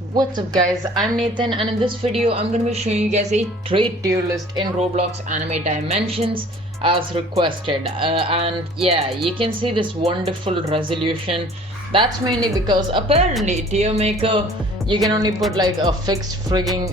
What's up guys, I'm Nathan and in this video I'm going to be showing you guys a trait tier list in Roblox Anime Dimensions as requested. And yeah, you can see this wonderful resolution. That's mainly because apparently tier maker, you can only put like a fixed frigging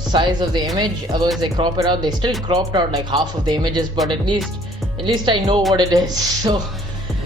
size of the image, otherwise they crop it out. They still cropped out like half of the images, but at least I know what it is. So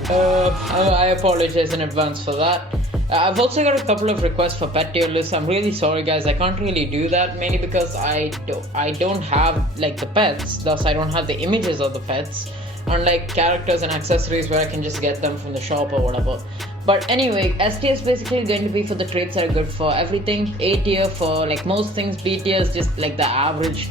I apologize in advance for that. I've also got a couple of requests for pet tier lists. I'm really sorry guys, I can't really do that, mainly because I don't have like the pets, thus I don't have the images of the pets, unlike characters and accessories where I can just get them from the shop or whatever. But anyway, S tier is basically going to be for the traits that are good for everything. A tier for like most things. B tier is just like the average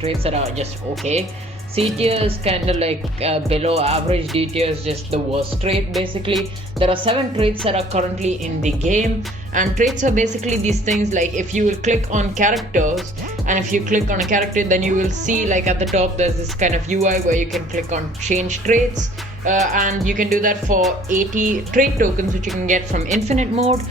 traits that are just okay. C tier is kind of like below average. D tier is just the worst trait basically. There are 7 traits that are currently in the game, and traits are basically these things like if you will click on characters, and if you click on a character then you will see like at the top there's this kind of UI where you can click on change traits, and you can do that for 80 trait tokens which you can get from infinite mode,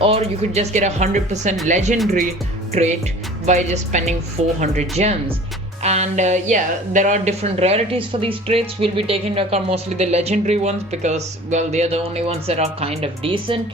or you could just get 100% legendary trait by just spending 400 gems. And yeah, there are different rarities for these traits. We'll be taking into account mostly the legendary ones because, well, they're the only ones that are kind of decent.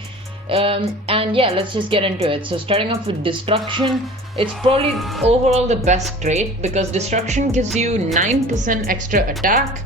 And yeah, let's just get into it. So starting off with destruction, it's probably overall the best trait because destruction gives you 9% extra attack,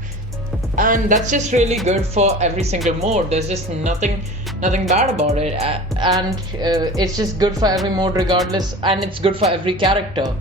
and that's just really good for every single mode. There's just nothing bad about it, and it's just good for every mode regardless, and it's good for every character.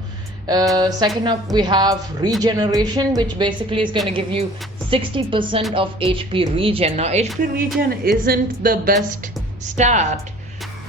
Second up, we have Regeneration, which basically is going to give you 60% of HP regen. Now, HP regen isn't the best stat,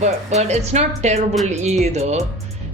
but it's not terrible either,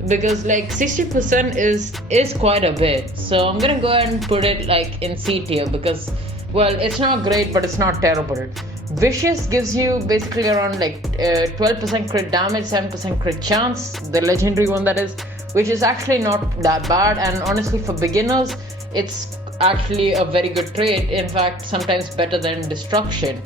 because like 60% is quite a bit. So I'm gonna go ahead and put it like in C tier because, well, it's not great, but it's not terrible. Vicious gives you basically around like 12% crit damage, 7% crit chance, the legendary one that is, which is actually not that bad, and honestly for beginners it's actually a very good trait, in fact sometimes better than destruction.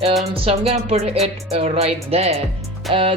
So I'm gonna put it right there.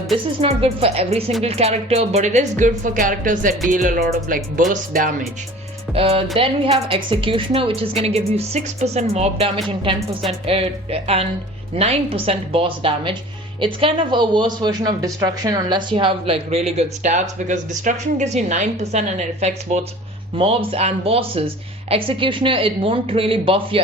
This is not good for every single character, but it is good for characters that deal a lot of like burst damage. Then we have Executioner, which is going to give you 6% mob damage and 10% and 9% boss damage. It's kind of a worse version of Destruction unless you have like really good stats, because Destruction gives you 9% and it affects both mobs and bosses. Executioner, it won't really buff your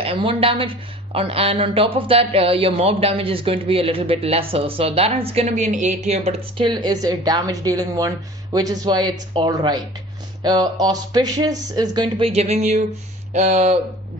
M1 damage, and on top of that your mob damage is going to be a little bit lesser, so that is going to be an A tier, but it still is a damage dealing one, which is why it's alright. Auspicious is going to be giving you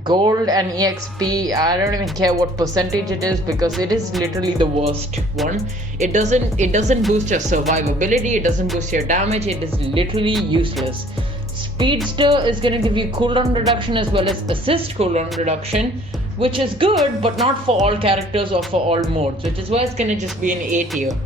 gold and EXP. I don't even care what percentage it is because it is literally the worst one. It doesn't boost your survivability, it doesn't boost your damage, it is literally useless. Speedster is going to give you cooldown reduction as well as assist cooldown reduction, which is good but not for all characters or for all modes, which is why it's going to just be an A tier.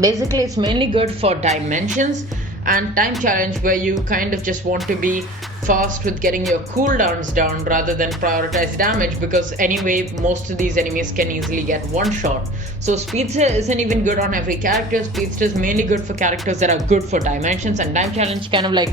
Basically it's mainly good for dimensions and time challenge, where you kind of just want to be fast with getting your cooldowns down rather than prioritize damage, because anyway most of these enemies can easily get one shot. So Speedster isn't even good on every character. Speedster is mainly good for characters that are good for dimensions and time challenge, kind of like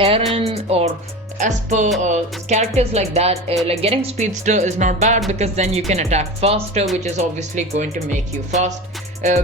Eren or Esper or characters like that. Like getting Speedster is not bad because then you can attack faster, which is obviously going to make you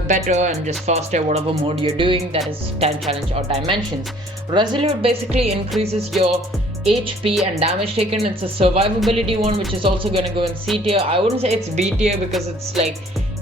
better and just faster whatever mode you're doing, that is time challenge or dimensions. Resolute basically increases your HP and damage taken. It's a survivability one, which is also going to go in C tier. I wouldn't say it's B tier because it's like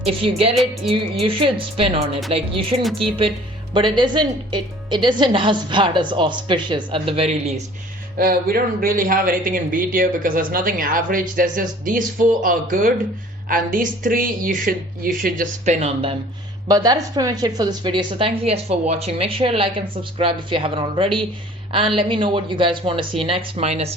if you get it, you should spin on it, like you shouldn't keep it, but it isn't as bad as Auspicious at the very least. We don't really have anything in B tier because there's nothing average. There's just these 4 are good, and these 3 you should just spin on them. But that is pretty much it for this video, so thank you guys for watching. Make sure to like and subscribe if you haven't already, and let me know what you guys want to see next, minus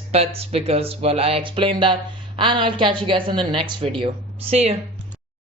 pets, because, well, I explained that, and I'll catch you guys in the next video. See ya.